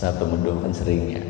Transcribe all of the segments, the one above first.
Satu mendoakan seringnya.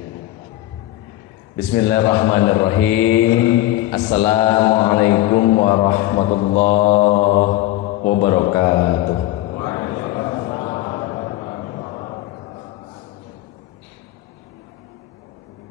Bismillahirrahmanirrahim. Assalamualaikum warahmatullahi wabarakatuh.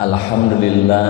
Alhamdulillah,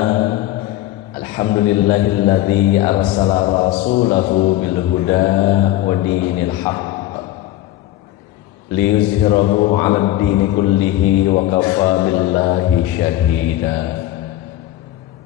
alhamdulillahilladzi arsala rasulahu bil huda wa dinil haqq liyuzhirahu 'alad dini kullihi wa kafa billahi syahida.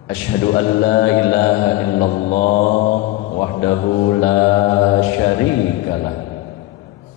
Asyhadu an la ilaha illallah wahdahu la syarikalah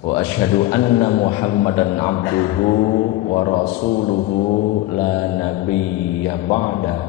wa asyhadu anna Muhammadan abduhu wa rasuluhu la nabiyya ba'da,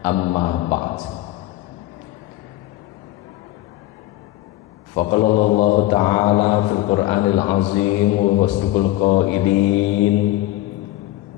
amma ba'd. Faqala Allah ta'ala fil Qur'anil azim wa wasdaqul qailin.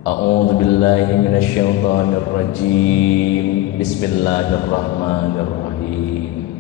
A'udzu billahi minasyaitonir rajim. Bismillahirrahmanirrahim.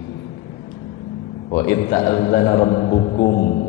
Wa id ta'adzana rabbukum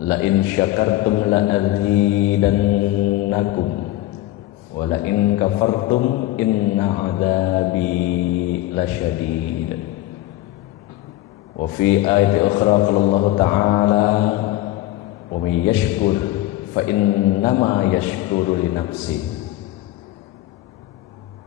la in syakartum la azidannakum wa la in kafartum inna adzabi lasyadid. Wa fi ayati ukhra qala Allah ta'ala wa may yashkur fa innama yashkuru li nafsi.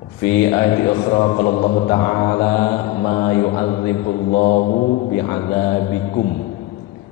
Wa fi ayati ukhra qala Allah ta'ala ma yu'adzibullahu bi'adzabikum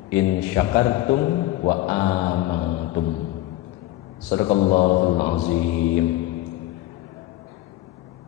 in syakartum wa amantum. Sadaqallahul azim.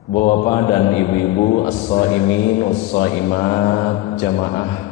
Bapak dan ibu-ibu as-shaimin was-shaimat jamaah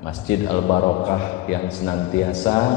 Masjid Al-Barokah yang senantiasa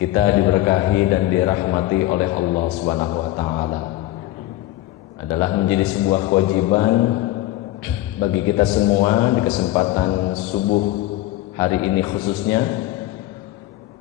kita diberkahi dan dirahmati oleh Allah Subhanahu wa taala, adalah menjadi sebuah kewajiban bagi kita semua di kesempatan subuh hari ini khususnya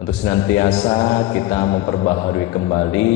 untuk senantiasa kita memperbaharui kembali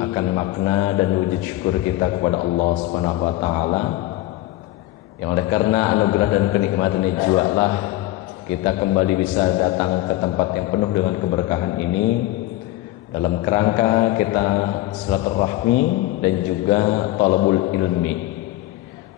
akan makna dan wujud syukur kita kepada Allah Subhanahu wa taala, yang oleh karena anugerah dan kenikmatannya jualah kita kembali bisa datang ke tempat yang penuh dengan keberkahan ini dalam kerangka kita silaturahmi dan juga thalabul ilmi.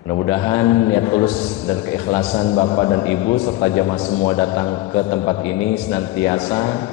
Mudah-mudahan niat tulus dan keikhlasan Bapak dan Ibu serta jamaah semua datang ke tempat ini senantiasa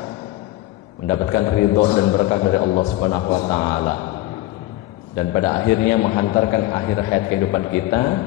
mendapatkan ridho dan berkah dari Allah Subhanahu wa taala, dan pada akhirnya menghantarkan akhir hayat kehidupan kita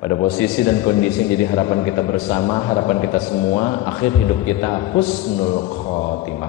pada posisi dan kondisi yang jadi harapan kita bersama, harapan kita semua, akhir hidup kita husnul khotimah.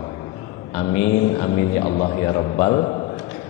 Amin amin ya Allah ya rabbal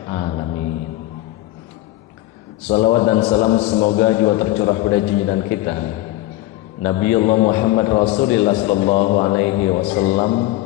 alamin. Salawat dan salam semoga juga tercurah pada junjungan kita Nabi Allah Muhammad Rasulullah sallallahu alaihi wasallam.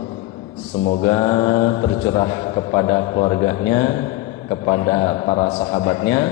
Semoga tercurah kepada keluarganya, kepada para sahabatnya,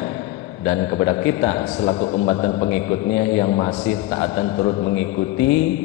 dan kepada kita selaku umat dan pengikutnya yang masih taat dan turut mengikuti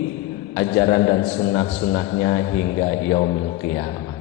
ajaran dan sunnah-sunnahnya hingga yaumil qiyamah.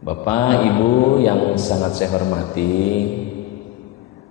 Bapak Ibu yang sangat saya hormati,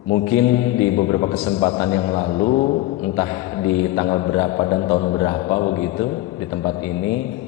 mungkin di beberapa kesempatan yang lalu, entah di tanggal berapa dan tahun berapa begitu, di tempat ini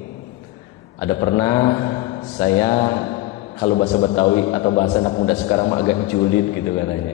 ada pernah saya, kalau bahasa Betawi atau bahasa anak muda sekarang mah agak julid gitu katanya.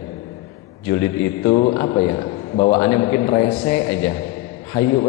Julid itu apa ya? Bawaannya mungkin rese aja. Hayu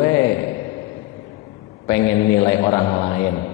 pengen nilai orang lain.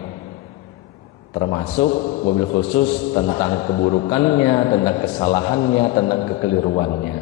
Termasuk mobil khusus tentang keburukannya, tentang kesalahannya, tentang kekeliruannya.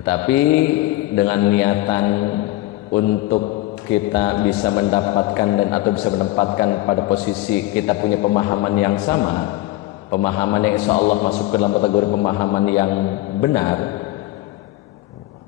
Tetapi dengan niatan untuk kita bisa mendapatkan dan atau bisa menempatkan pada posisi kita punya pemahaman yang sama, pemahaman yang insya Allah masuk ke dalam kategori pemahaman yang benar,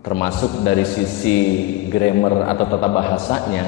termasuk dari sisi grammar atau tata bahasanya,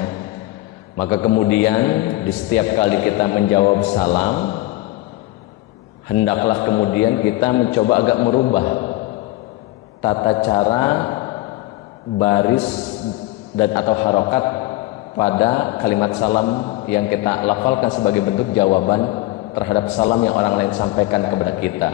maka kemudian di setiap kali kita menjawab salam, hendaklah kemudian kita mencoba agak merubah tata cara, baris dan atau harokat pada kalimat salam yang kita lafalkan sebagai bentuk jawaban terhadap salam yang orang lain sampaikan kepada kita.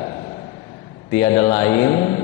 Tiada lain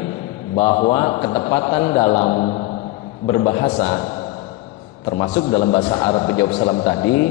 bahwa ketepatan dalam berbahasa, termasuk dalam bahasa Arab penjawab salam tadi,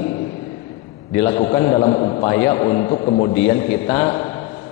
dilakukan dalam upaya untuk kemudian kita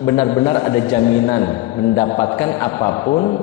benar-benar ada jaminan mendapatkan apapun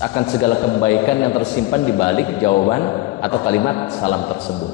akan segala kebaikan yang tersimpan di balik jawaban atau kalimat salam tersebut.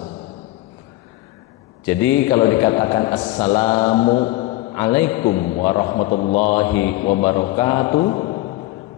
Jadi kalau dikatakan assalamu alaikum warahmatullahi wabarakatuh,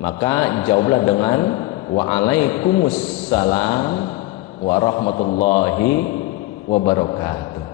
maka jawablah dengan waalaikumsalam warahmatullahi wabarakatuh,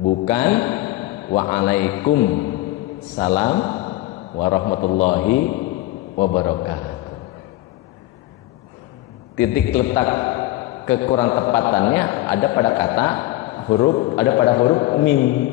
bukan waalaikumsalam warahmatullahi wabarakatuh. Titik letak kekurang tepatannya ada pada huruf mim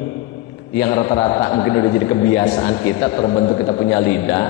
yang rata-rata mungkin udah jadi kebiasaan kita, terbentuk kita punya lidah,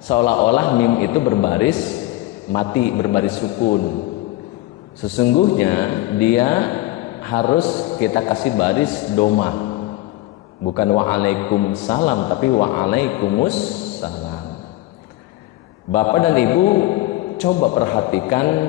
seolah-olah mim itu berbaris mati, berbaris sukun. Sesungguhnya dia harus kita kasih baris doma, bukan waalaikumsalam tapi waalaikumussalam. Bapak dan Ibu coba perhatikan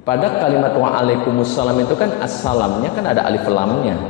pada kalimat waalaikumsalam itu kan assalamnya kan ada alif lamnya,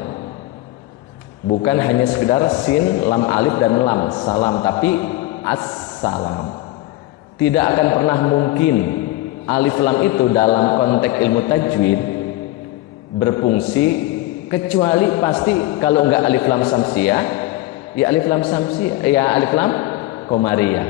bukan hanya sekedar sin, lam, alif dan lam salam, tapi assalam. Tidak akan pernah mungkin alif lam itu dalam konteks ilmu tajwid berfungsi kecuali pasti kalau enggak alif lam samsiyah ya alif lam samsiyah ya alif lam komariah.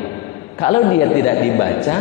Kalau dia tidak dibaca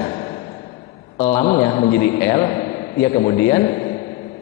lamnya menjadi L, ya kemudian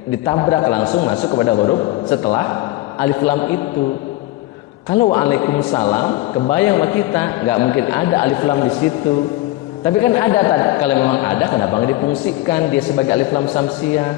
ditabrak langsung masuk kepada huruf setelah alif lam itu. Kalau waalaikumsalam kebayang sama kita nggak mungkin ada alif lam di situ. Tapi kan ada, kalau memang ada kenapa nggak difungsikan dia sebagai alif lam samsiyah?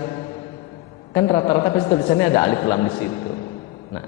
Kan rata-rata pasti tulisannya ada alif lam di situ. Nah,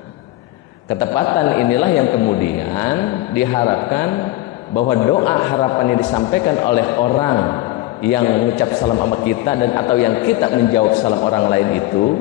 ketepatan inilah yang kemudian diharapkan bahwa doa harapan yang disampaikan oleh orang yang mengucap salam sama kita dan atau yang kita menjawab salam orang lain itu,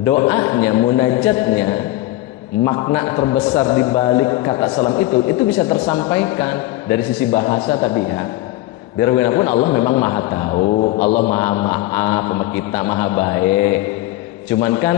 doanya, munajatnya, makna terbesar di balik kata salam itu bisa tersampaikan dari sisi bahasa tadi ya. Biar bagaimanapun Allah memang maha tahu, Allah maha maaf sama kita, maha baik. Cuman kan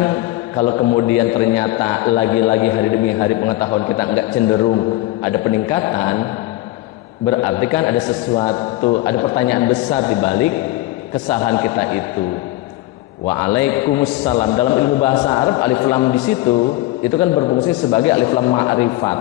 kalau kemudian ternyata lagi-lagi hari demi hari pengetahuan kita enggak cenderung ada peningkatan, berarti kan ada sesuatu, ada pertanyaan besar di balik kesalahan kita itu. Waalaikumsalam dalam ilmu bahasa Arab alif lam di situ itu kan berfungsi sebagai alif lam ma'rifat,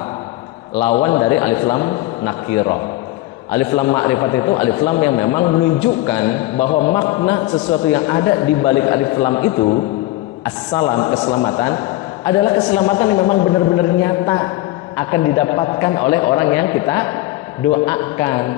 lawan dari alif lam nakirah. Alif lam ma'rifat itu alif lam yang memang menunjukkan bahwa makna sesuatu yang ada di balik alif lam itu, assalam, keselamatan, adalah keselamatan yang memang benar-benar nyata akan didapatkan oleh orang yang kita doakan.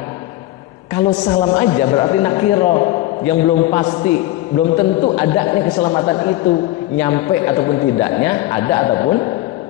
Kalau salam aja berarti nakiro yang belum pasti, belum tentu adanya keselamatan itu, nyampe ataupun tidaknya, ada ataupun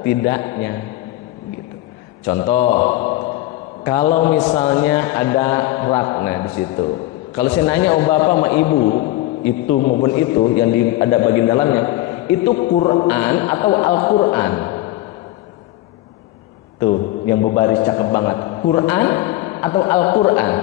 tidaknya gitu. Contoh, kalau misalnya ada rakna di situ, kalau saya nanya bapak sama ibu itu maupun itu yang ada bagian dalamnya itu Quran atau Al-Quran? Tuh, yang berbaris cakep banget. Quran atau Al-Quran?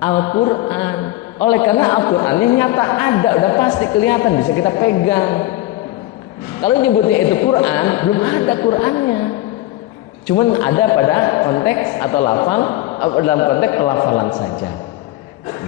Al-Quran. Oleh karena Al-Qurannya nyata ada, udah pasti kelihatan, bisa kita pegang. Kalau nyebutnya itu Quran, belum ada Qurannya. Cuman ada pada konteks atau lafal, dalam konteks pelafalan saja.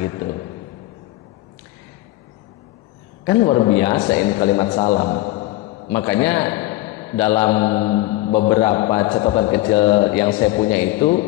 Gitu. Kan luar biasa ini kalimat salam. Makanya dalam beberapa catatan kecil yang saya punya itu,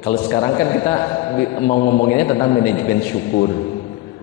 kalau sekarang kan kita mau ngomonginnya tentang manajemen syukur.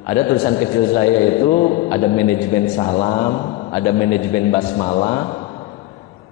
Ada tulisan kecil saya itu ada manajemen salam, ada manajemen basmalah,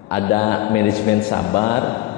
ada manajemen sabar.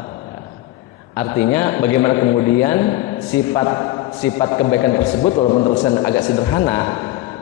Artinya bagaimana kemudian sifat kebaikan tersebut walaupun tulisan agak sederhana,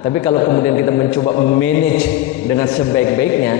tapi kalau kemudian kita mencoba manage dengan sebaik-baiknya,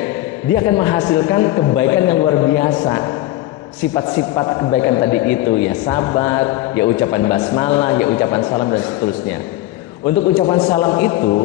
dia akan menghasilkan kebaikan yang luar biasa. Sifat-sifat kebaikan tadi itu, ya sabar, ya ucapan basmalah, ya ucapan salam dan seterusnya. Untuk ucapan salam itu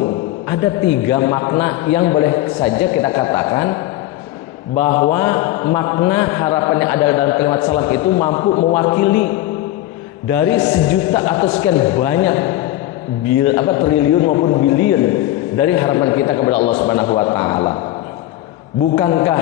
ada 3 makna yang boleh saja kita katakan bahwa makna harapan yang ada dalam kalimat salam itu mampu mewakili dari sejuta atau sekian banyak triliun maupun bilion dari harapan kita kepada Allah Subhanahu wa taala. Bukankah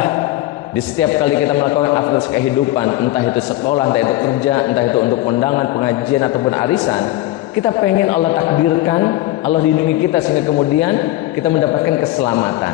Di setiap kali kita melakukan aktivitas kehidupan, entah itu sekolah, entah itu kerja, entah itu untuk undangan, pengajian ataupun arisan, kita pengen Allah takdirkan, Allah lindungi kita sehingga kemudian kita mendapatkan keselamatan.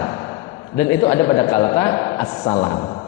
Dan itu ada pada kata assalam.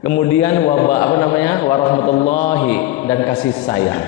Kemudian warahmatullahi dan kasih sayang.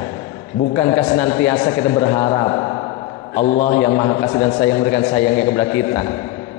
Bukankah senantiasa kita berharap Allah yang maha kasih dan sayang memberikan sayangnya kepada kita,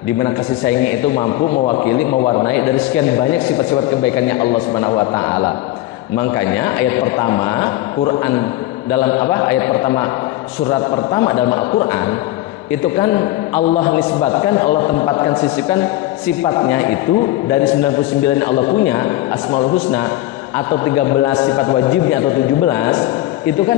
di mana kasih sayangnya itu mampu mewakili, mewarnai dari sekian banyak sifat-sifat kebaikannya Allah Subhanahu wa taala. Makanya ayat pertama Quran dalam ayat pertama surat pertama dalam Al-Qur'an itu kan Allah nisbatkan, Allah tempatkan, sisipkan sifatnya itu dari 99 yang Allah punya, Asmaul Husna atau 13 sifat wajibnya atau 17 itu kan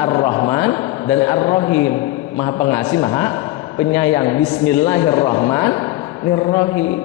Ar-Rahman dan Ar-Rahim, Maha Pengasih, Maha Penyayang. Bismillahirrahmanirrahim.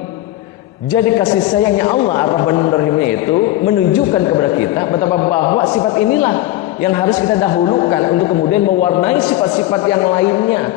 Jadi kasih sayangnya Allah Ar-Rahman Ar-Rahimnya itu menunjukkan kepada kita betapa bahwa sifat inilah yang harus kita dahulukan untuk kemudian mewarnai sifat-sifat yang lainnya,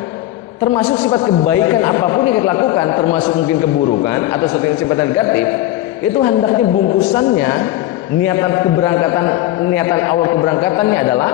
termasuk sifat kebaikan apapun yang kita lakukan, termasuk mungkin keburukan atau sesuatu yang sifat negatif. Itu hendaknya bungkusannya, niatan awal keberangkatannya adalah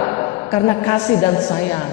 karena kasih dan sayang.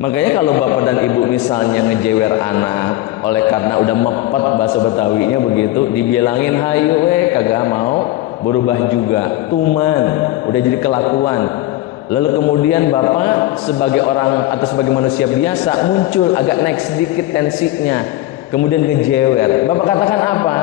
Makanya kalau bapak dan ibu misalnya ngejewer anak oleh karena udah mepet bahasa Betawinya begitu, dibilangin hayu kagak mau berubah juga, tuman udah jadi kelakuan. Lalu kemudian bapak sebagai orang atau sebagai manusia biasa muncul agak naik sedikit tensinya, kemudian ngejewer. Bapak katakan apa?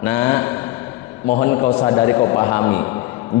Nah, mohon kau sadari, kau pahami,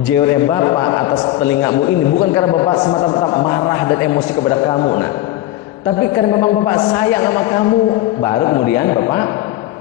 jewernya bapak atas telingamu ini bukan karena bapak semata-mata marah dan emosi kepada kamu, tapi karena memang bapak sayang sama kamu. Baru kemudian bapak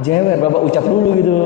jewer, bapak ucap dulu gitu,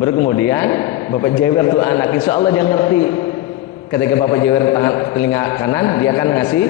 baru kemudian bapak jewer tuh anak. Insya Allah dia ngerti. Ketika bapak jewer telinga kanan, dia akan ngasih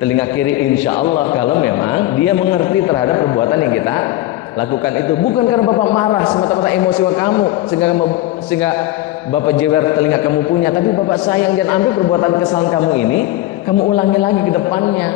telinga kiri, insya Allah, kalau memang dia mengerti terhadap perbuatan yang kita lakukan itu. Bukan karena bapak marah semata-mata emosi sama kamu sehingga bapak jewer telinga kamu punya, tapi bapak sayang dan ambil perbuatan kesalahan kamu ini, kamu ulangi lagi ke depannya.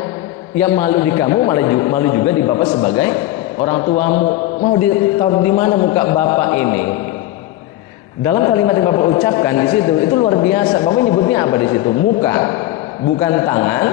Yang malu di kamu, malu juga di bapak sebagai orang tuamu. Mau ditaruh di mana muka bapak ini? Dalam kalimat yang bapak ucapkan di situ itu luar biasa. Bapak nyebutnya apa di situ? Muka, bukan tangan,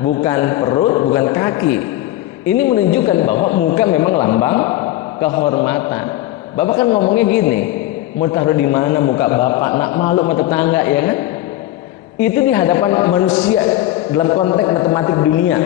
bukan perut, bukan kaki. Ini menunjukkan bahwa muka memang lambang kehormatan. Bapak kan ngomongnya gini, mau taruh di mana muka bapak? Nak malu sama tetangga, ya kan? Itu di hadapan manusia dalam konteks matematik dunia.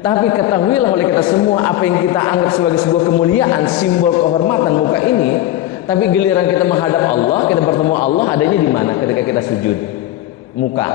Tapi ketahuilah oleh kita semua, apa yang kita anggap sebagai sebuah kemuliaan, simbol kehormatan muka ini, tapi giliran kita menghadap Allah, kita bertemu Allah, adanya di mana? Ketika kita sujud, muka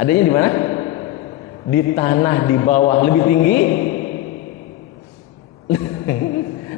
adanya di mana? Di tanah, di bawah, lebih tinggi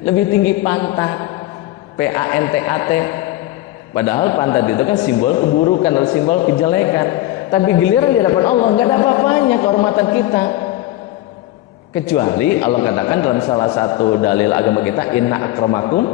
lebih tinggi pantat, PANTAT. Padahal pantat itu kan simbol keburukan atau simbol kejelekan. Tapi giliran di hadapan Allah nggak ada apa-apanya kehormatan kita. Kecuali Allah katakan dalam salah satu dalil agama kita, inna akramakum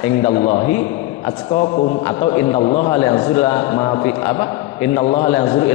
indallahi atqakum, atau innallaha la yanzuru innallaha la yanzuru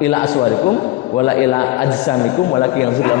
ila aswarikum wala ila ajsamikum walakin yanzuru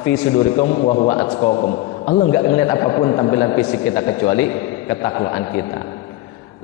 fi sudurikum wa huwa atqakum. Allah enggak melihat apapun tampilan fisik kita kecuali ketakwaan kita.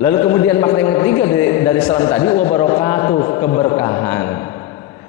Lalu kemudian makna yang ketiga dari salam tadi, wa barakatuh, keberkahan.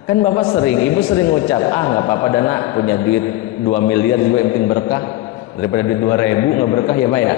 Kan bapak ibu sering ngucap, nggak apa-apa dana punya duit 2 miliar juga yang penting berkah, daripada duit 2.000 nggak berkah ya pak ya.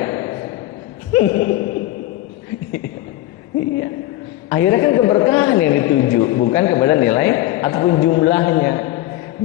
Iya. Akhirnya kan keberkahan yang dituju, bukan kepada nilai ataupun jumlahnya.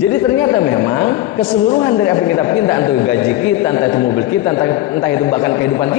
Jadi ternyata memang keseluruhan dari apa yang kita pinta, entah itu gaji kita, entah itu mobil kita, entah itu bahkan kehidupan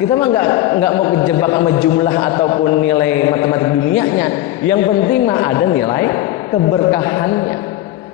kita mah nggak mau kejebak sama jumlah ataupun nilai matematik dunianya. Yang penting mah ada nilai keberkahannya.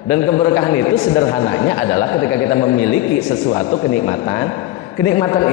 Dan keberkahan itu sederhananya adalah ketika kita memiliki sesuatu kenikmatan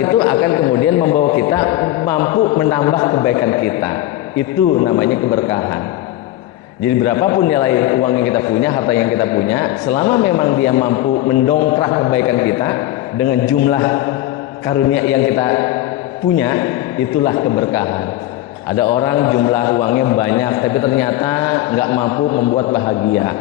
itu akan kemudian membawa kita mampu menambah kebaikan kita. Itu namanya keberkahan. Jadi berapapun nilai uang yang kita punya, harta yang kita punya, selama memang dia mampu mendongkrak kebaikan kita dengan jumlah karunia yang kita punya, itulah keberkahan. Ada orang jumlah uangnya banyak tapi ternyata nggak mampu membuat bahagia,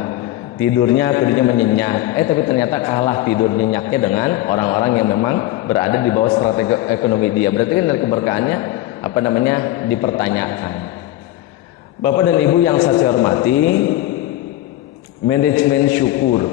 tidurnya menyenyak, tapi ternyata kalah tidur nyenyaknya dengan orang-orang yang memang berada di bawah strategi ekonomi dia. Berarti kan dari keberkahannya dipertanyakan. Bapak dan Ibu yang saya hormati, manajemen syukur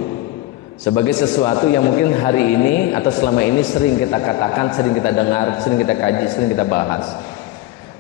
sebagai sesuatu yang mungkin hari ini atau selama ini sering kita katakan, sering kita dengar, sering kita kaji, sering kita bahas.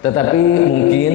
Tetapi mungkin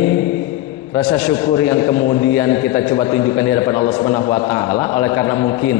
rasa syukur yang kemudian kita coba tunjukkan di hadapan Allah Subhanahu wa taala oleh karena mungkin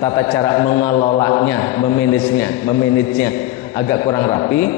tata cara mengelolanya, memanagenya agak kurang rapi,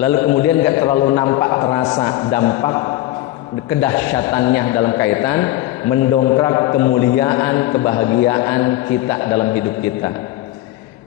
lalu kemudian gak terlalu nampak terasa dampak kedahsyatannya dalam kaitan mendongkrak kemuliaan, kebahagiaan kita dalam hidup kita.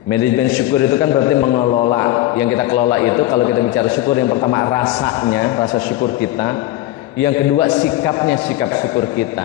Manajemen syukur itu kan berarti mengelola. Yang kita kelola itu kalau kita bicara syukur, yang pertama rasanya, rasa syukur kita. Yang kedua sikapnya, sikap syukur kita.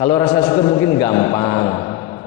Kalau rasa syukur mungkin gampang,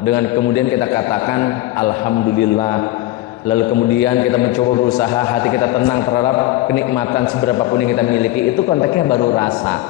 dengan kemudian kita katakan alhamdulillah. Lalu kemudian kita mencoba berusaha, hati kita tenang terhadap kenikmatan seberapapun yang kita miliki. Itu konteksnya baru rasa.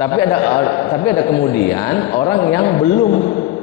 Tapi ada kemudian orang yang belum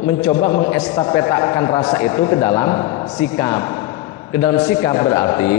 mencoba mengestafetakan rasa itu ke dalam sikap. Ke dalam sikap berarti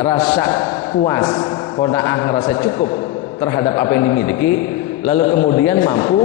rasa puas, qanaah, ngerasa cukup terhadap apa yang dimiliki, lalu kemudian mampu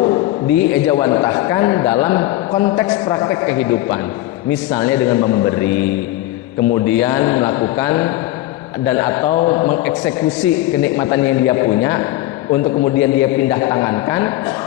diejawantahkan dalam konteks praktek kehidupan. Misalnya dengan memberi, kemudian melakukan dan atau mengeksekusi kenikmatan yang dia punya untuk kemudian dia pindah tangankan,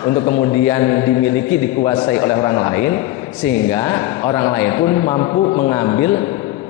untuk kemudian dimiliki, dikuasai oleh orang lain, sehingga orang lain pun mampu mengambil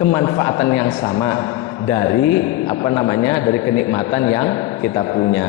kemanfaatan yang sama dari dari kenikmatan yang kita punya.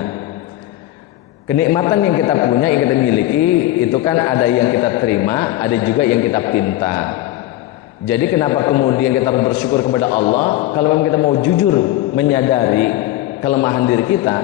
Kenikmatan yang kita punya, yang kita miliki, itu kan ada yang kita terima, ada juga yang kita pinta. Jadi kenapa kemudian kita harus bersyukur kepada Allah? Kalau memang kita mau jujur menyadari kelemahan diri kita,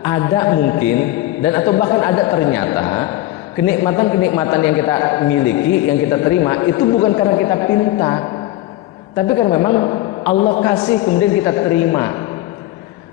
ada mungkin dan atau bahkan ada ternyata kenikmatan-kenikmatan yang kita miliki, yang kita terima itu bukan karena kita pinta, tapi karena memang Allah kasih kemudian kita terima.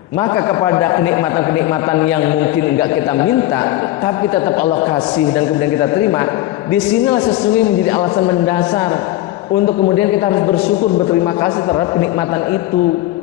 Maka kepada kenikmatan-kenikmatan yang mungkin enggak kita minta tapi tetap Allah kasih dan kemudian kita terima, disinilah sesungguhnya menjadi alasan mendasar untuk kemudian kita harus bersyukur, berterima kasih terhadap kenikmatan itu.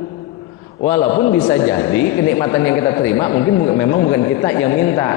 Walaupun bisa jadi kenikmatan yang kita terima memang bukan kita yang minta,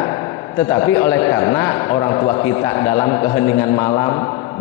tetapi oleh karena orang tua kita dalam keheningan malam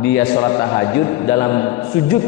dia sholat tahajud, dalam sujud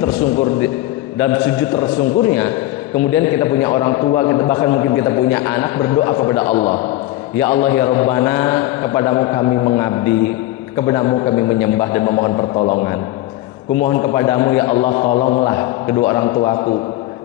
tersungkurnya, kemudian kita punya orang tua, kita bahkan mungkin kita punya anak, berdoa kepada Allah, ya Allah ya Rabbana, kepadamu kami mengabdi, kepadamu kami menyembah dan memohon pertolongan. Kumohon kepadamu ya Allah, tolonglah kedua orang tuaku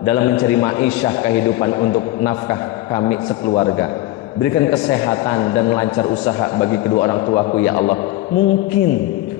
dalam mencari ma'isyah kehidupan untuk nafkah kami sekeluarga. Berikan kesehatan dan lancar usaha bagi kedua orang tuaku ya Allah. Mungkin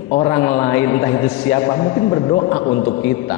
orang lain, entah itu siapa, mungkin berdoa untuk kita,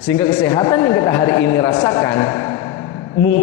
sehingga kesehatan yang kita hari ini rasakan,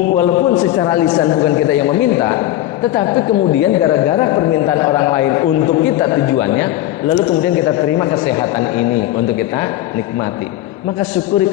walaupun secara lisan bukan kita yang meminta, tetapi kemudian gara-gara permintaan orang lain untuk kita tujuannya, lalu kemudian kita terima kesehatan ini untuk kita nikmati. Maka syukuri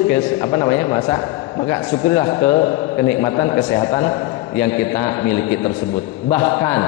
maka syukurilah kenikmatan kesehatan yang kita miliki tersebut. Bahkan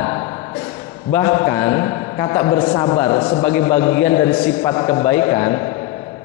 kata bersabar sebagai bagian dari sifat kebaikan,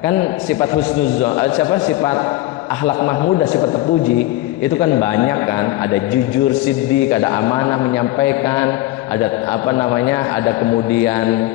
kan sifat husnuzon, sifat akhlak mahmudah, sifat terpuji, itu kan banyak kan, ada jujur, siddiq, ada amanah menyampaikan, ada ada kemudian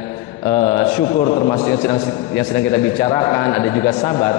syukur termasuk yang sedang kita bicarakan, ada juga sabar.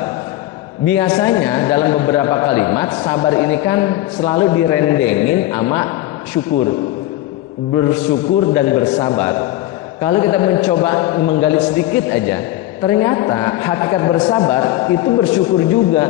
Biasanya dalam beberapa kalimat sabar ini kan selalu direndengin sama syukur, bersyukur dan bersabar. Kalau kita mencoba menggali sedikit aja, ternyata hakikat bersabar itu bersyukur juga.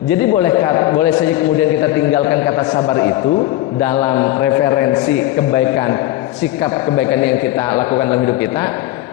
Jadi boleh saja kemudian kita tinggalkan kata sabar itu dalam referensi kebaikan, sikap kebaikan yang kita lakukan dalam hidup kita,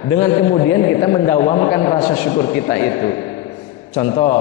dengan kemudian kita mendawamkan rasa syukur kita itu. Contoh,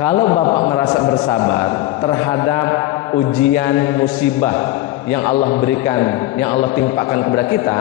kalau Bapak merasa bersabar terhadap ujian musibah yang Allah berikan, yang Allah timpakan kepada kita,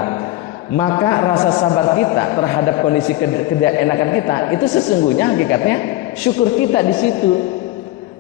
maka rasa sabar kita terhadap kondisi keenakan kita itu sesungguhnya hakikatnya syukur kita di situ.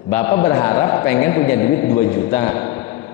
Bapak berharap pengen punya duit 2 juta,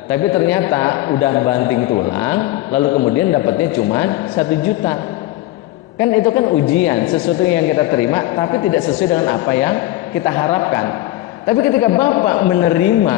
tapi ternyata udah banting tulang, lalu kemudian dapatnya cuma 1 juta. Kan itu kan ujian, sesuatu yang kita terima tapi tidak sesuai dengan apa yang kita harapkan. Tapi ketika Bapak menerima,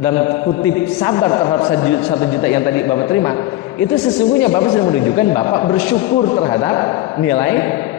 dalam kutip sabar terhadap 1 juta yang tadi Bapak terima, itu sesungguhnya Bapak sedang menunjukkan Bapak bersyukur terhadap nilai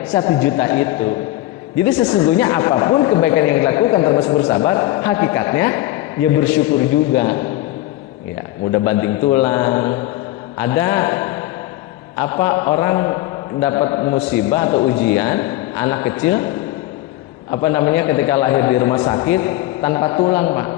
1 juta itu. Jadi sesungguhnya apapun kebaikan yang dilakukan termasuk bersabar, hakikatnya ya bersyukur juga. Ya, mudah banting tulang. Ada orang dapat musibah atau ujian, anak kecil ketika lahir di rumah sakit tanpa tulang, Pak.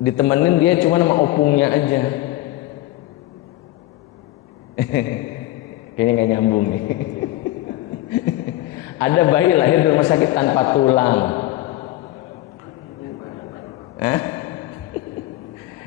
Ditemenin dia cuma sama opungnya aja. Kayaknya nggak nyambung nih. Ada bayi lahir di rumah sakit tanpa tulang.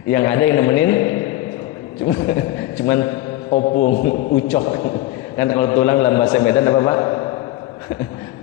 Yang ada yang nemenin cuman opung, ucok. Kan kalau tulang dalam bahasa Medan apa, Pak?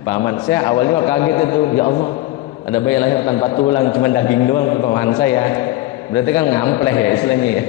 Paman. Saya awalnya kaget itu, ya Allah, ada bayi lahir tanpa tulang, cuma daging doang paman saya. Berarti kan ngampleh ya istilahnya ya.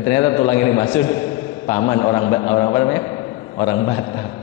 Ternyata tulang ini maksud paman orang apa namanya? Orang Batak.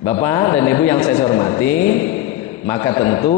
Bapak dan Ibu yang saya hormati, maka tentu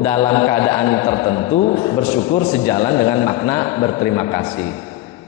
dalam keadaan tertentu bersyukur sejalan dengan makna berterima kasih.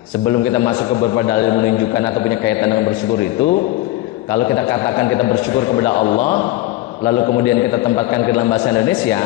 Sebelum kita masuk ke beberapa dalil menunjukkan atau punya kaitan dengan bersyukur itu, kalau kita katakan kita bersyukur kepada Allah, lalu kemudian kita tempatkan ke dalam bahasa Indonesia,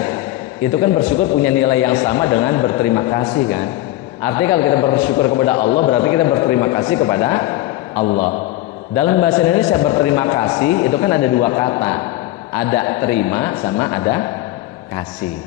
itu kan bersyukur punya nilai yang sama dengan berterima kasih kan. Artinya kalau kita bersyukur kepada Allah, berarti kita berterima kasih kepada Allah. Dalam bahasa Indonesia berterima kasih itu kan ada 2 kata, ada terima sama ada kasih.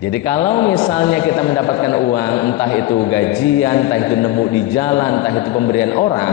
Jadi kalau misalnya kita mendapatkan uang, entah itu gajian, entah itu nemu di jalan, entah itu pemberian orang,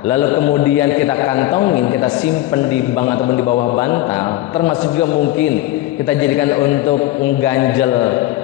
lalu kemudian kita kantongin, kita simpen di bank ataupun di bawah bantal, termasuk juga mungkin kita jadikan untuk mengganjel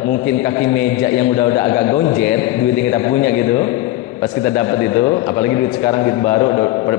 mungkin kaki meja yang udah agak gonjet, duit yang kita punya gitu. Pas kita dapat itu, apalagi duit sekarang, duit baru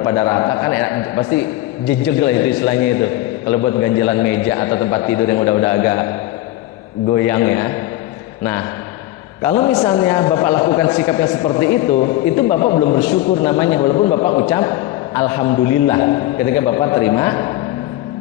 pada rata kan enak, pasti jejeg lah itu istilahnya itu. Kalau buat ganjelan meja atau tempat tidur yang udah agak goyang ya. Nah, kalau misalnya Bapak lakukan sikap yang seperti itu Bapak belum bersyukur namanya, walaupun Bapak ucap alhamdulillah ketika Bapak terima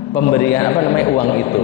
pemberian uang itu.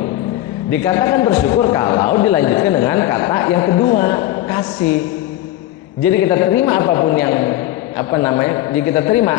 Dikatakan bersyukur kalau dilanjutkan dengan kata yang kedua, kasih. Jadi kita terima apapun yang jadi kita terima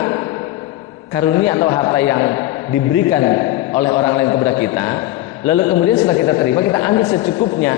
karunia atau harta yang diberikan oleh orang lain kepada kita, lalu kemudian setelah kita terima kita ambil secukupnya.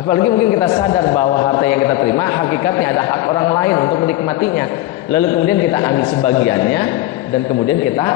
Apalagi mungkin kita sadar bahwa harta yang kita terima hakikatnya ada hak orang lain untuk menikmatinya, lalu kemudian kita ambil sebagiannya dan kemudian kita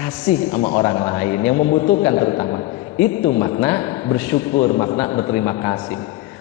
kasih sama orang lain yang membutuhkan terutama. Itu makna bersyukur, makna berterima kasih.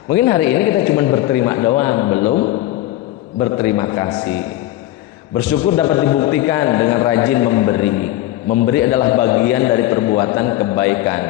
Mungkin hari ini kita cuma berterima doang, belum berterima kasih. Bersyukur dapat dibuktikan dengan rajin memberi. Memberi adalah bagian dari perbuatan kebaikan.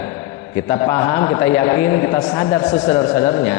Kita paham, kita yakin, kita sadar sesadar-sadarnya.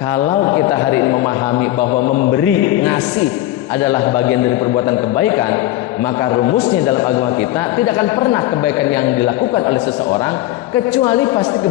Kalau kita hari ini memahami bahwa memberi, ngasih adalah bagian dari perbuatan kebaikan, maka rumusnya dalam agama kita tidak akan pernah kebaikan yang dilakukan oleh seseorang kecuali pasti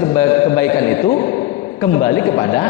kebaikan itu kembali kepada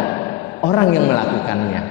orang yang melakukannya.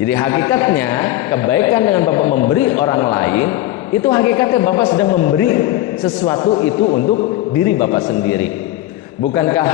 Jadi hakikatnya kebaikan dengan Bapak memberi orang lain itu hakikatnya Bapak sedang memberi sesuatu itu untuk diri Bapak sendiri. Bukankah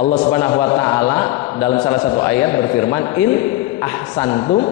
Allah Subhanahu wa taala dalam salah satu ayat berfirman, in ahsantum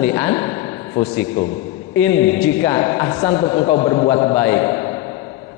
li anfusikum. In, jika ahsantum engkau berbuat baik,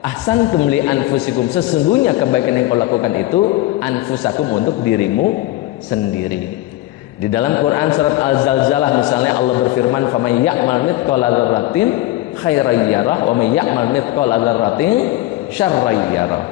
ahsantum li anfusikum, sesungguhnya kebaikan yang kau lakukan itu anfusakum, untuk dirimu sendiri. Di dalam Quran surat Al-Zalzalah misalnya Allah berfirman, faman ya'mal mithqala dzarratin khairan yarah wa may ya'mal mithqala dzarratin syarran yarah.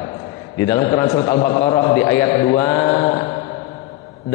Di dalam Quran surat Al-Baqarah di ayat 286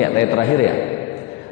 ya, ayat terakhir ya.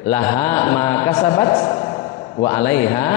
Laha ma kasabat wa 'alaiha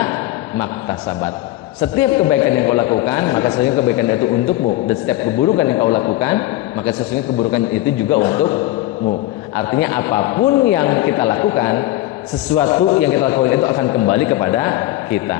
maktasabat. Setiap kebaikan yang kau lakukan, maka sesungguhnya kebaikan itu untukmu, dan setiap keburukan yang kau lakukan, maka sesungguhnya keburukan itu juga untukmu. Artinya apapun yang kita lakukan, sesuatu yang kita lakukan itu akan kembali kepada kita.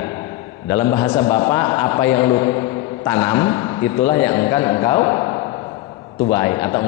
Dalam bahasa Bapak, apa yang lu tanam itulah yang akan engkau tuai atau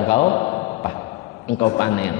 engkau panen.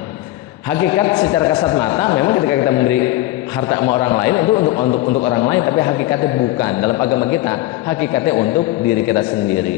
Hakikat secara kasat mata memang ketika kita memberi harta sama orang lain itu untuk orang lain, tapi hakikatnya bukan. Dalam agama kita, hakikatnya untuk diri kita sendiri.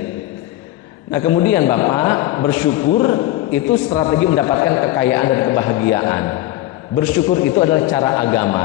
Nah, kemudian Bapak, bersyukur itu strategi mendapatkan kekayaan dan kebahagiaan. Bersyukur itu adalah cara agama.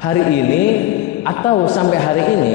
Hari ini atau sampai hari ini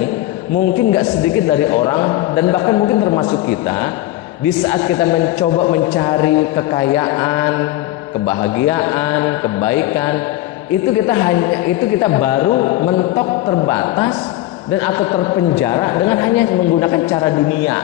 mungkin gak sedikit dari orang dan bahkan mungkin termasuk kita, di saat kita mencoba mencari kekayaan, kebahagiaan, kebaikan, itu kita baru mentok terbatas dan atau terpenjara dengan hanya menggunakan cara dunia.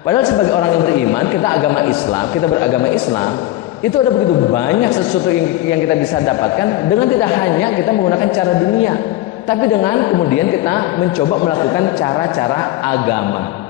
Padahal sebagai orang yang beriman, kita agama Islam, kita beragama Islam, itu ada begitu banyak sesuatu yang kita bisa dapatkan dengan tidak hanya kita menggunakan cara dunia, tapi dengan kemudian kita mencoba melakukan cara-cara agama.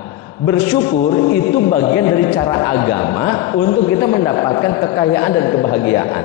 Bersyukur itu bagian dari cara agama untuk kita mendapatkan kekayaan dan kebahagiaan.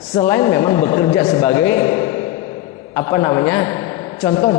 Selain memang bekerja sebagai contoh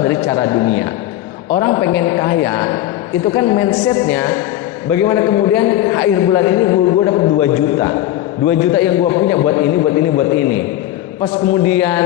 dari cara dunia. Orang pengen kaya, itu kan mindsetnya bagaimana kemudian akhir bulan ini gue dapat 2 juta. 2 juta yang gue punya buat ini, buat ini, buat ini. Pas kemudian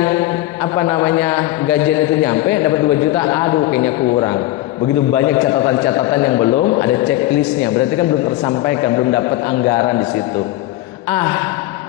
gajian itu nyampe dapat 2 juta, aduh kayaknya kurang. Begitu banyak catatan-catatan yang belum ada checklistnya, berarti kan belum tersampaikan, belum dapat anggaran di situ.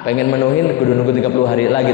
Pengen menuhin kudu nunggu 30 hari lagi,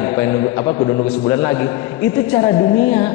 kudu nunggu sebulan lagi. Itu cara dunia.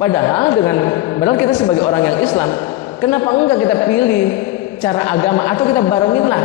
Padahal kita sebagai orang yang Islam, kenapa enggak kita pilih cara agama, atau kita barenginlah,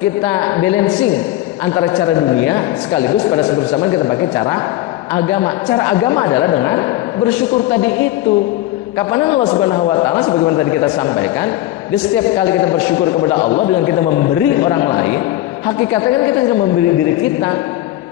kita balancing antara cara dunia sekaligus pada saat bersamaan kita pakai cara agama. Cara agama adalah dengan bersyukur tadi itu. Kapan Allah Subhanahu wa taala sebagaimana tadi kita sampaikan, di setiap kali kita bersyukur kepada Allah dengan kita memberi orang lain, hakikatnya kan kita sudah memberi diri kita.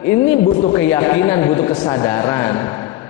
Ini butuh keyakinan, butuh kesadaran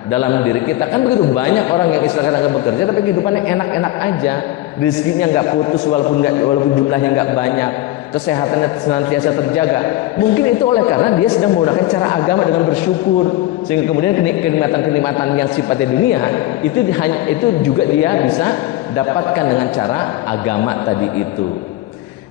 dalam diri kita. Kan begitu banyak orang yang istilahnya nggak bekerja tapi kehidupannya enak-enak aja, rezekinya nggak putus walaupun jumlahnya nggak banyak, kesehatannya senantiasa terjaga. Mungkin itu oleh karena dia sedang menggunakan cara agama dengan bersyukur, sehingga kemudian kenikmatan-kenikmatan yang sifatnya dunia itu juga dia bisa dapatkan dengan cara agama tadi itu.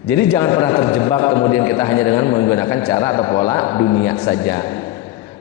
Jadi jangan pernah terjebak kemudian kita hanya dengan menggunakan cara atau pola dunia saja.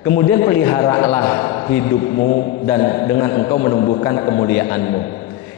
Kemudian peliharalah hidupmu dan dengan engkau menumbuhkan kemuliaanmu.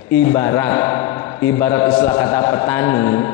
Ibarat istilah kata petani,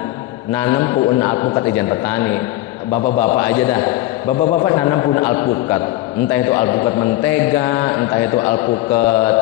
nanam pun alpukat ijan petani. Bapak-bapak aja dah. Bapak-bapak nanam pun alpukat. Entah itu alpukat mentega, entah itu alpukat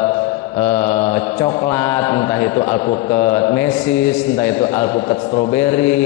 coklat, entah itu alpukat mesis, entah itu alpukat stroberi,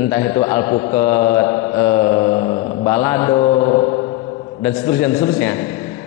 entah itu alpukat balado, dan seterusnya.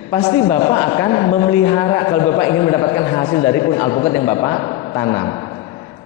Pasti Bapak akan memelihara kalau Bapak ingin mendapatkan hasil dari pun alpukat yang Bapak tanam.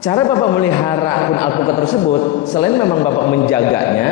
Cara Bapak melihara pun alpukat tersebut, selain memang Bapak menjaganya,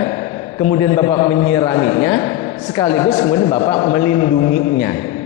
kemudian Bapak menyiraminya, sekaligus kemudian Bapak melindunginya.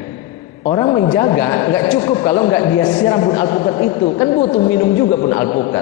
Orang menjaga nggak cukup kalau nggak dia siram pun alpukat itu, kan butuh minum juga pun alpukat.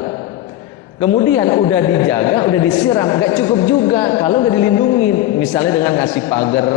Kemudian udah dijaga, udah disiram, nggak cukup juga kalau nggak dilindungi. Misalnya dengan ngasih pagar.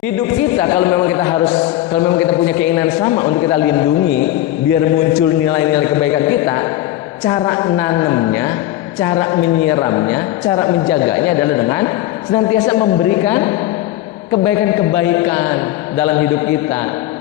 Hidup kita kalau memang kita punya keinginan sama untuk kita lindungi, biar muncul nilai-nilai kebaikan kita, cara nanamnya, cara menyiramnya, cara menjaganya adalah dengan senantiasa memberikan kebaikan-kebaikan dalam hidup kita.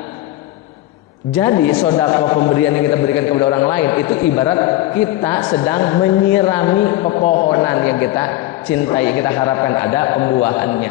Jadi sedekah pemberian yang kita berikan kepada orang lain itu ibarat kita sedang menyirami pepohonan yang kita cintai, yang kita harapkan ada pembuahannya.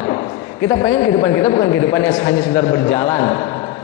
Kita pengen kehidupan kita bukan kehidupan yang hanya sekedar berjalan,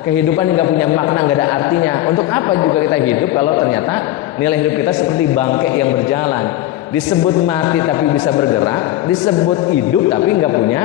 kehidupan yang nggak punya makna, nggak ada artinya. Untuk apa juga kita hidup kalau ternyata nilai hidup kita seperti bangkai yang berjalan, disebut mati tapi bisa bergerak, disebut hidup tapi nggak punya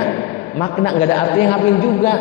makna, nggak ada arti yang ngapain juga.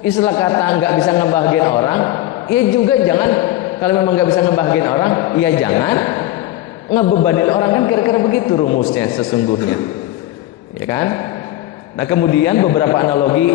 Istilah kata nggak bisa ngebahagiain orang, ya juga jangan, kalau memang nggak bisa ngebahagiain orang, ya jangan ngebebanin orang, kan kira-kira begitu rumusnya sesungguhnya, ya kan? Nah kemudian beberapa analogi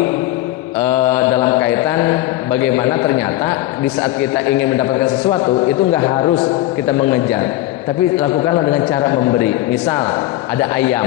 dalam kaitan bagaimana ternyata di saat kita ingin mendapatkan sesuatu itu nggak harus kita mengejar, tapi lakukanlah dengan cara memberi. Misal ada ayam,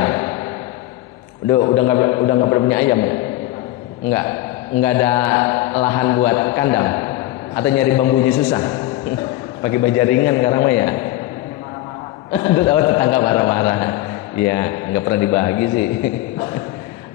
udah nggak punya ayam, nggak ada lahan buat kandang, atau nyari bambunya susah, pakai bajaringan sekarang mah ya. Tetangga marah-marah, ya nggak pernah dibagi sih.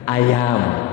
Ayam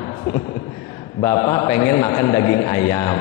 Bapak pengen makan daging ayam.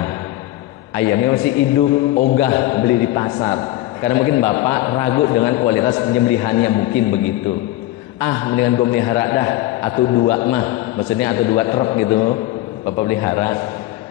Ayamnya masih hidup, ogah beli di pasar. Karena mungkin bapak ragu dengan kualitas penyembelihannya, mungkin begitu. Mendingan gue melihara dah, atau 2 mah, maksudnya atau 2 truk gitu, bapak pelihara.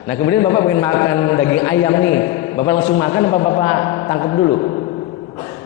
Nah kemudian bapak pengen makan daging ayam nih, bapak langsung makan apa bapak tangkap dulu?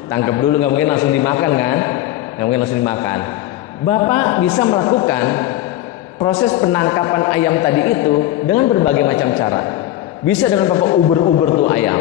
Tangkap dulu, nggak mungkin langsung dimakan kan? Nggak mungkin langsung dimakan. Bapak bisa melakukan proses penangkapan ayam tadi itu dengan berbagai macam cara. Bisa dengan bapak uber tuh ayam,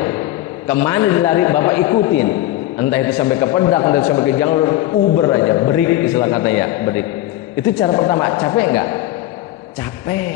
kemana dilari bapak ikutin. Entah itu sampai ke pedak, entah itu sampai ke jalur, uber aja, berik istilah kata ya, berik. Itu cara pertama. Capek nggak? Capek.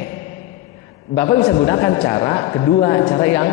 Bapak bisa gunakan cara kedua, cara yang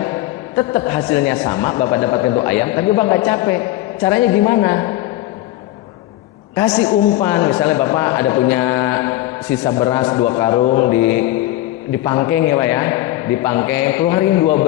tetap hasilnya sama, bapak dapatkan tuh ayam, tapi bapak nggak capek. Caranya gimana? Kasih umpan, misalnya bapak ada punya sisa beras 2 karung di pangkeng ya pak ya, di pangkeng, keluarin 2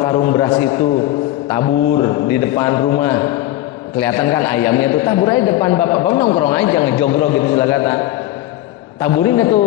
karung beras itu, tabur di depan rumah. Kelihatan kan ayamnya tuh, tabur aja depan bapak nongkrong aja, ngejogrok gitu istilah kata. Taburin itu,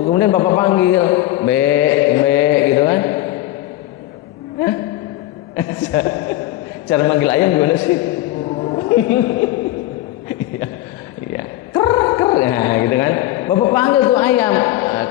kemudian bapak panggil, be gitu kan. Cara manggil ayam gimana sih? Iya, ker, nah, gitu kan. Bapak panggil tuh ayam.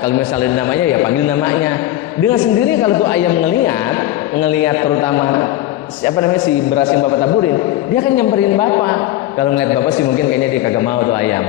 Kalau misalnya namanya ya panggil namanya. Dengan sendiri kalau tuh ayam ngelihat terutama siapa namanya si beras yang bapak taburin, dia akan nyamperin bapak. Kalau ngeliat bapak sih mungkin kayaknya dia kagak mau tuh ayam,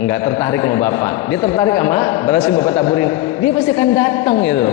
nggak tertarik sama bapak. Dia tertarik sama beras yang bapak taburin, dia pasti akan datang gitu.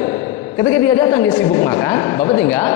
Ketika dia datang, dia sibuk makan, bapak tinggal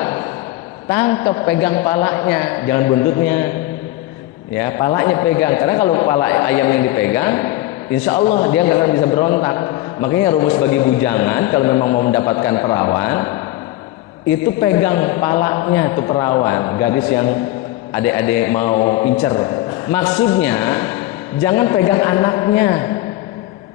tangkap, pegang palanya, jangan buntutnya. Ya, palanya pegang. Karena kalau pala ayam yang dipegang, insya Allah dia nggak akan bisa berontak. Makanya rumus bagi bujangan kalau memang mau mendapatkan perawan, itu pegang palanya tuh perawan, gadis yang adik-adik mau incer. Maksudnya jangan pegang anaknya,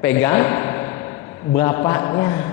pegang bapaknya.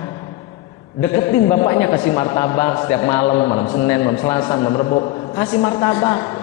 Deketin bapaknya, kasih martabak setiap malam Senin, malam Selasa, malam Rebo, kasih martabak.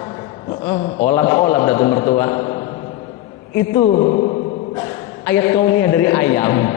Olap-olap datu mertua. Itu ayat kauniyah dari ayam.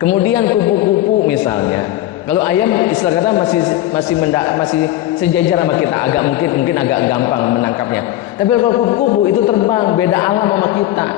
Kemudian kupu-kupu misalnya. Kalau ayam istilah kata masih sejajar sama kita, agak mungkin agak gampang menangkapnya. Tapi kalau kupu-kupu itu terbang, beda alam sama kita.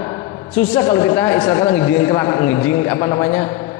Susah kalau kita istilah kata ngejing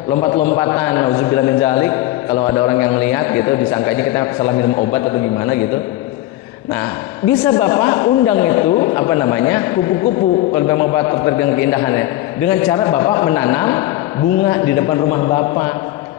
lompat-lompatan, nauzubillah min dzalik. Kalau ada orang yang lihat gitu, disangkanya kita salah minum obat atau gimana gitu. Nah, bisa bapak undang itu kupu-kupu kalau memang bapak tertarik dengan keindahannya, dengan cara bapak menanam bunga di depan rumah bapak.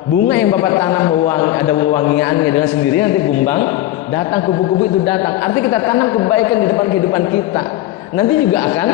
Bunga yang bapak tanam ada wewangiannya, dengan sendirinya nanti kumbang datang, kupu-kupu itu datang. Artinya kita tanam kebaikan di depan kehidupan kita. Nanti juga akan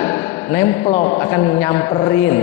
nemplok, akan nyamperin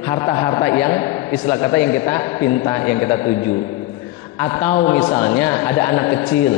harta-harta yang istilah kata yang kita pinta, yang kita tuju. Atau misalnya ada anak kecil,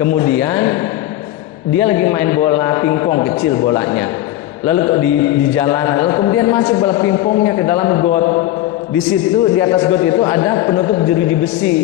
kemudian dia lagi main bola pingpong kecil bolanya, lalu di jalan, lalu kemudian masuk bola pingpongnya ke dalam got. Di situ di atas got itu ada penutup jeruji besi.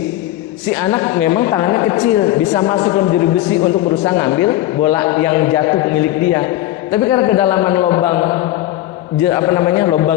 Si anak memang tangannya kecil, bisa masuk ke jeruji besi untuk berusaha ngambil bola yang jatuh milik dia. Tapi karena kedalaman lubang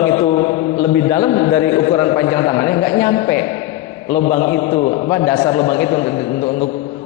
itu lebih dalam dari ukuran panjang tangannya, nggak nyampe lubang itu, dasar lubang itu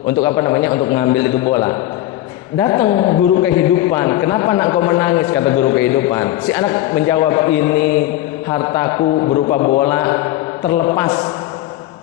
untuk ngambil itu bola. Datang guru kehidupan, kenapa nak kau menangis, kata guru kehidupan. Si anak menjawab, ini hartaku berupa bola terlepas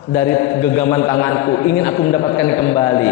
dari genggaman tanganku, ingin aku mendapatkan kembali.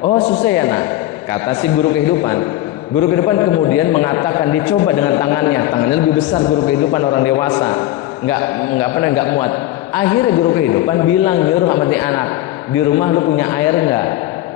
Oh susah ya nak, kata si guru kehidupan. Guru kehidupan kemudian mengatakan, dicoba dengan tangannya lebih besar guru kehidupan, orang dewasa, nggak muat. Akhirnya guru kehidupan bilang, nyuruh sama si anak, di rumah lu punya air nggak?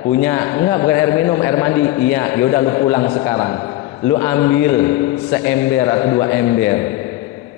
Punya. Enggak, bukan air minum, air mandi. Iya, yaudah lu pulang sekarang. Lu ambil seember atau 2 ember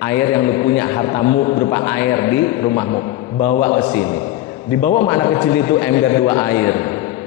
air yang lu punya, hartamu berupa air di rumahmu, bawa ke sini. Dibawa sama anak kecil itu ember 2 air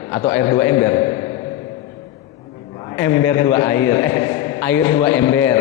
atau air 2 ember. Ember 2 air, air 2 ember.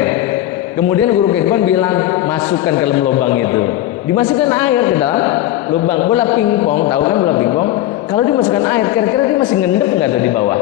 Kemudian guru kehidupan bilang, masukkan ke dalam lubang itu. Dimasukkan air ke dalam lubang. Bola pingpong, tahu kan bola pingpong? Kalau dimasukkan air, kira-kira dia masih ngendep nggak tuh di bawah?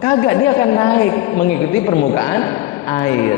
Kagak, dia akan naik mengikuti permukaan air.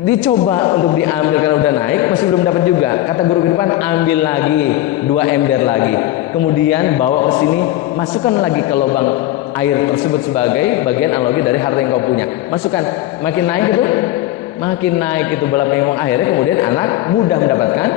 Dicoba untuk diambil karena udah naik, masih belum dapat juga. Kata guru kehidupan, ambil lagi 2 ember lagi. Kemudian bawa ke sini, masukkan lagi ke lubang air tersebut sebagai bagian analogi dari harta yang kau punya. Masukkan, makin naik itu bola ping-pong. Akhirnya kemudian anak mudah mendapatkan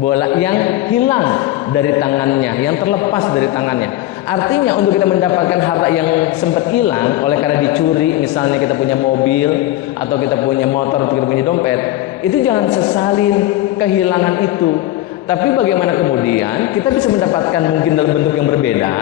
bola yang hilang dari tangannya, yang terlepas dari tangannya. Artinya untuk kita mendapatkan harta yang sempat hilang oleh karena dicuri, misalnya kita punya mobil atau kita punya motor atau kita punya dompet, itu jangan sesalin kehilangan itu. Tapi bagaimana kemudian kita bisa mendapatkan mungkin dalam bentuk yang berbeda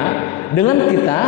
dengan kita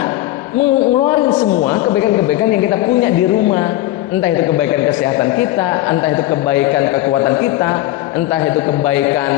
mengeluarkan semua kebaikan-kebaikan yang kita punya di rumah. Entah itu kebaikan kesehatan kita, entah itu kebaikan kekuatan kita, entah itu kebaikan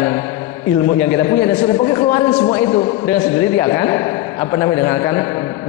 ilmu yang kita punya, dan sudah pokoknya keluarin semua itu. Dengan sendiri dia akan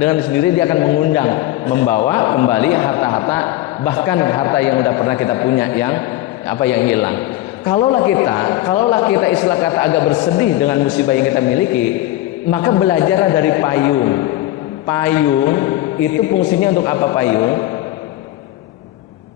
dengan sendiri dia akan mengundang, membawa kembali harta-harta, bahkan harta yang udah pernah kita punya yang hilang. Kalaulah kita istilah kata agak bersedih dengan musibah yang kita miliki, maka belajarlah dari payung. Payung itu fungsinya untuk apa payung?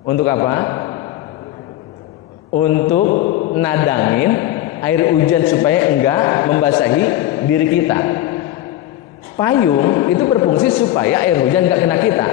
Untuk apa? Untuk nadangin air hujan supaya enggak membasahi diri kita. Payung itu berfungsi supaya air hujan enggak kena kita.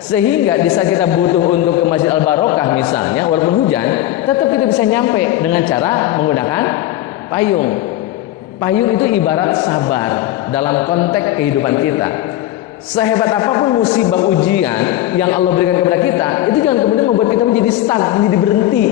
Sehingga di saat kita butuh untuk ke Masjid Al-Barokah misalnya, walaupun hujan, tetap kita bisa nyampe dengan cara menggunakan payung. Payung itu ibarat sabar dalam konteks kehidupan kita. Sehebat apapun musibah ujian yang Allah berikan kepada kita, itu jangan kemudian membuat kita menjadi stuck, menjadi berhenti,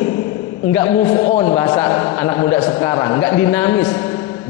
enggak move on bahasa anak muda sekarang, enggak dinamis,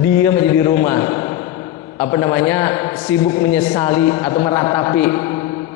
diam aja di rumah, sibuk menyesali atau meratapi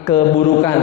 keburukan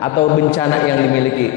atau bencana yang dimiliki.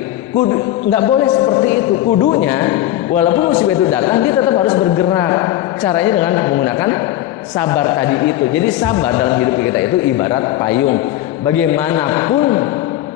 Enggak boleh seperti itu. Kudunya walaupun musibah itu datang, dia tetap harus bergerak. Caranya dengan menggunakan sabar tadi itu. Jadi sabar dalam hidup kita itu ibarat payung. Bagaimanapun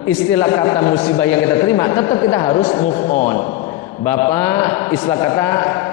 istilah kata musibah yang kita terima, tetap kita harus move on. Bapak istilah kata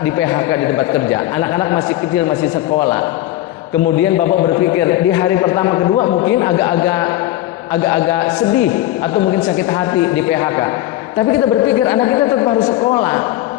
di PHK di tempat kerja, anak-anak masih kecil, masih sekolah. Kemudian bapak berpikir di hari pertama kedua mungkin agak-agak sedih atau mungkin sakit hati di PHK. Tapi kita berpikir anak kita tetap harus sekolah,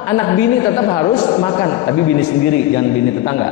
anak bini tetap harus makan, tapi bini sendiri, jangan bini tetangga.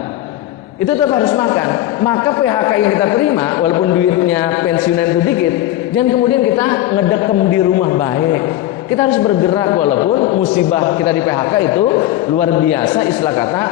Itu tetap harus makan. Maka PHK yang kita terima, walaupun duitnya pensiunan itu dikit, jangan kemudian kita ngedekem di rumah baik. Kita harus bergerak walaupun musibah kita di PHK itu luar biasa, istilah kata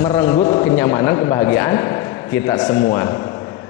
merenggut kenyamanan, kebahagiaan kita semua.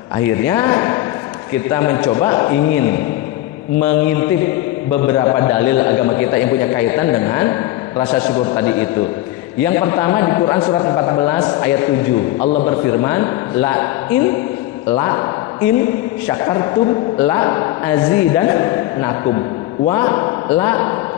Akhirnya kita mencoba ingin mengintip beberapa dalil agama kita yang punya kaitan dengan rasa syukur tadi itu. Yang pertama di Quran surat 14 ayat 7, Allah berfirman, la in syakartum la azidannakum wa la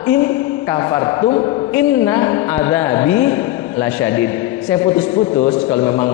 in kafartum inna adzabi lasyadid. Saya putus-putus kalau memang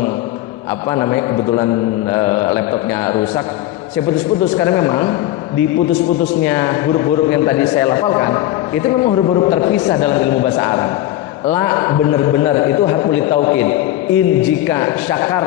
kebetulan laptopnya rusak. Saya putus-putus karena memang di putus-putusnya huruf-huruf yang tadi saya lafalkan itu memang huruf-huruf terpisah dalam ilmu bahasa Arab. La benar-benar itu harful taukid. In jika syakar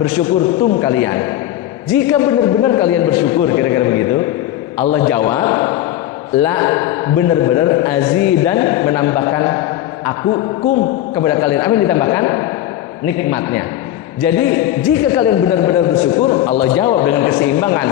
bersyukur tum kalian. Jika benar-benar kalian bersyukur, kira-kira begitu. Allah jawab, la benar-benar azidan menambahkan aku kum kepada kalian. Apa yang ditambahkan? Nikmatnya. Jadi jika kalian benar-benar bersyukur, Allah jawab dengan keseimbangan,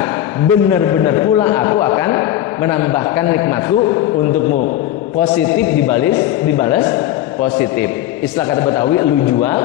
benar-benar pula aku akan menambahkan nikmatku untukmu. Positif dibalas positif. Istilah kata Betawi, lu jual,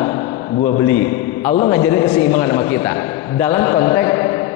gua beli. Allah ngajarin keseimbangan sama kita dalam konteks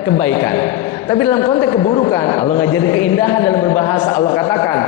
kebaikan. Tapi dalam konteks keburukan, Allah ngajarin keindahan dalam berbahasa. Allah katakan,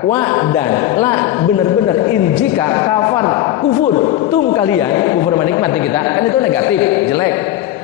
wa dan la benar-benar in jika kafar kufur tum kalian kufur menikmati kita, kan itu negatif, jelek.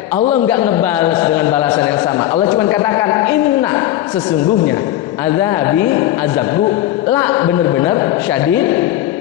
Allah enggak ngebalas dengan balasan yang sama. Allah cuma katakan inna sesungguhnya azabi azabku la benar-benar syadid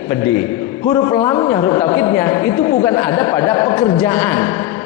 pedih. Huruf lamnya, huruf taukidnya itu bukan ada pada pekerjaan,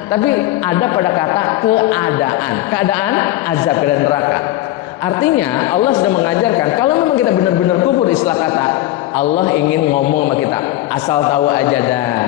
tapi ada pada kata keadaan. Keadaan azab, keadaan neraka. Artinya Allah sudah mengajarkan kalau memang kita benar-benar kufur, istilah kata Allah ingin ngomong sama kita, asal tahu aja dah,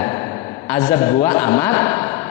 azab gua amat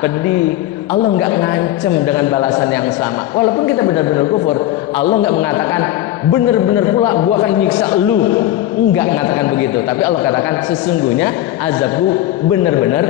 pedih. Allah nggak ngancem dengan balasan yang sama. Walaupun kita benar-benar kufur, Allah nggak mengatakan benar-benar pula gua akan nyiksa lu. Enggak mengatakan begitu, tapi Allah katakan sesungguhnya azabku benar-benar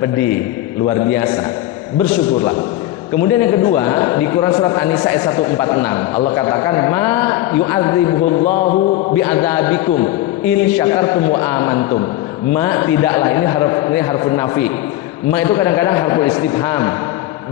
pedih, luar biasa. Bersyukurlah. Kemudian yang kedua, di Quran surat An-Nisa ayat 146, Allah katakan ma yu'adzibullahu bi'adzabikum in syakartum wa amantum. Ma tidaklah, ini harfun nafi. Ma itu kadang-kadang harful istifham,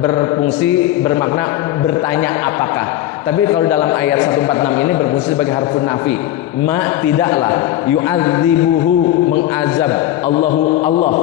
berfungsi bermakna bertanya apakah. Tapi kalau dalam ayat 146 ini berfungsi sebagai harfun nafi. Ma tidaklah, yu'adzibuhu mengazab Allah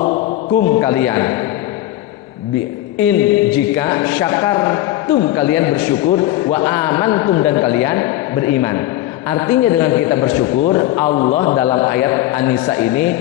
kum kalian. In jika syakartum kalian bersyukur, wa amantum dan kalian beriman. Artinya dengan kita bersyukur, Allah dalam ayat An-Nisa ini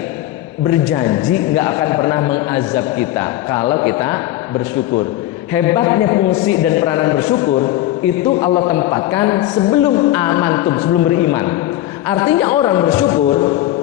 berjanji nggak akan pernah mengazab kita kalau kita bersyukur. Hebatnya fungsi dan peranan bersyukur itu Allah tempatkan sebelum amantum, sebelum beriman. Artinya orang bersyukur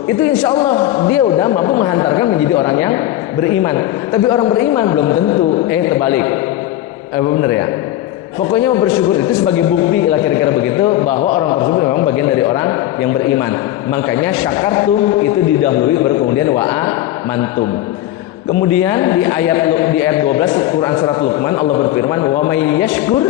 itu insya Allah dia udah mampu menghantarkan menjadi orang yang beriman. Tapi orang beriman belum tentu. Terbalik. Bener ya. Pokoknya bersyukur itu sebagai bukti lah kira-kira begitu, bahwa orang bersyukur memang bagian dari orang yang beriman. Makanya syakartum itu didahului baru kemudian wa'amantum. Kemudian di ayat 12 Quran surat Luqman Allah berfirman, wa may yashkur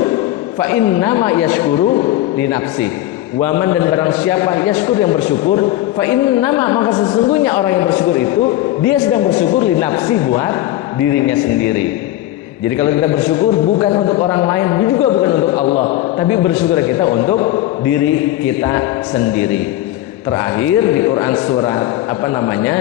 fa innama yashkuru li nafsi. Waman dan barang siapa yashkur yang bersyukur, fa innama maka sesungguhnya orang yang bersyukur itu dia sedang bersyukur li nafsi buat dirinya sendiri. Jadi kalau kita bersyukur bukan untuk orang lain, juga bukan untuk Allah, tapi bersyukur kita untuk diri kita sendiri. Terakhir di Quran surat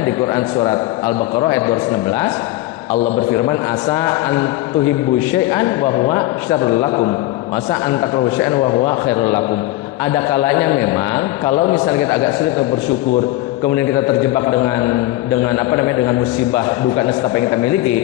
di Quran surat Al-Baqarah ayat 216 Allah berfirman, asa an tuhibbu syai'an wa huwa syarrul lakum, asa an takrahu syai'an wa huwa khairul lakum. Ada kalanya memang kalau misalnya kita agak sulit untuk bersyukur, kemudian kita terjebak dengan musibah, duka, nestapa yang kita miliki,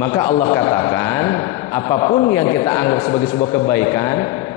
maka Allah katakan apapun yang kita anggap sebagai sebuah kebaikan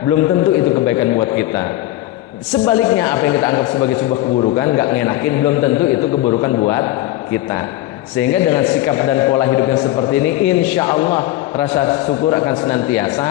belum tentu itu kebaikan buat kita. Sebaliknya apa yang kita anggap sebagai sebuah keburukan, nggak ngenakin, belum tentu itu keburukan buat kita. Sehingga dengan sikap dan pola hidup yang seperti ini, insya Allah rasa syukur akan senantiasa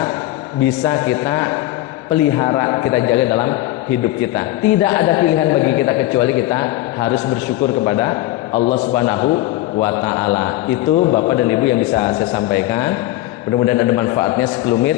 bisa kita pelihara, kita jaga dalam hidup kita. Tidak ada pilihan bagi kita kecuali kita harus bersyukur kepada Allah Subhanahu wa Ta'ala. Itu Bapak dan Ibu yang bisa saya sampaikan. Mudah-mudahan ada manfaatnya. Sekelumit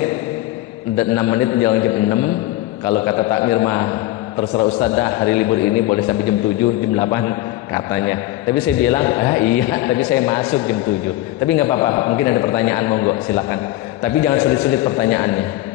6 menit menjelang jam 6. Kalau kata takmir mah terserah Ustadzah, hari libur ini boleh sampai jam 7, jam 8 katanya. Tapi saya bilang, iya, tapi saya masuk jam 7. Tapi nggak apa-apa, mungkin ada pertanyaan, monggo silakan. Tapi jangan sulit-sulit pertanyaannya.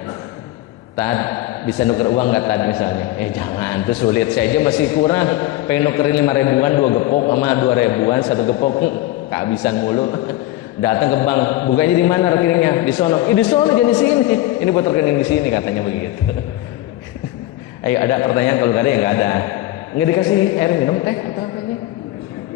Tad, bisa nuker uang nggak Tad misalnya? Jangan, itu sulit. Saya aja masih kurang, pengen nukerin 5 ribuan 2 gepok sama 2 ribuan 1 gepok, kehabisan mulu. Datang ke bank, bukanya di mana rekeningnya? Di sono. Di sono, jangan di sini. Ini buat rekening di sini katanya begitu. Ayo, ada pertanyaan? Kalau nggak ada ya nggak ada. Nggak dikasih air minum, teh atau apa ini?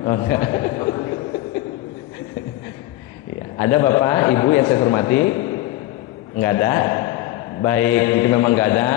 Oh, enggak. Ya, ada Bapak, Ibu yang saya hormati? Nggak ada. Baik, jika memang nggak ada,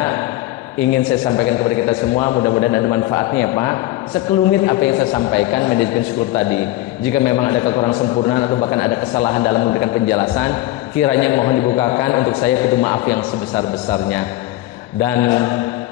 ingin saya sampaikan kepada kita semua, mudah-mudahan ada manfaatnya ya Pak. Sekelumit apa yang saya sampaikan manajemen syukur tadi. Jika memang ada kekurangan sempurna atau bahkan ada kesalahan dalam memberikan penjelasan, kiranya mohon dibukakan untuk saya pintu maaf yang sebesar-besarnya. Dan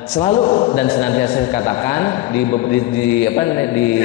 selalu dan senantiasa saya katakan di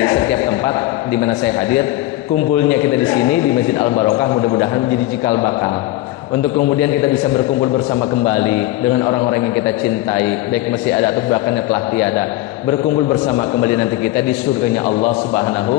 setiap tempat di mana saya hadir, kumpulnya kita di sini di Masjid Al-Barokah mudah-mudahan menjadi cikal bakal untuk kemudian kita bisa berkumpul bersama kembali dengan orang-orang yang kita cintai, baik masih ada atau bahkan yang telah tiada, berkumpul bersama kembali nanti kita di surganya Allah Subhanahu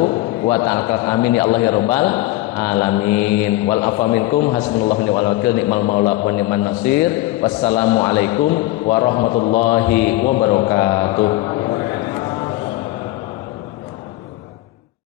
wa Ta'ala. Amin ya Allah ya Rabbal alamin. Wal afa minkum, hasbunallahu wa ni'mal wakil, ni'mal maula wa ni'man nasir. Wassalamualaikum warahmatullahi wabarakatuh.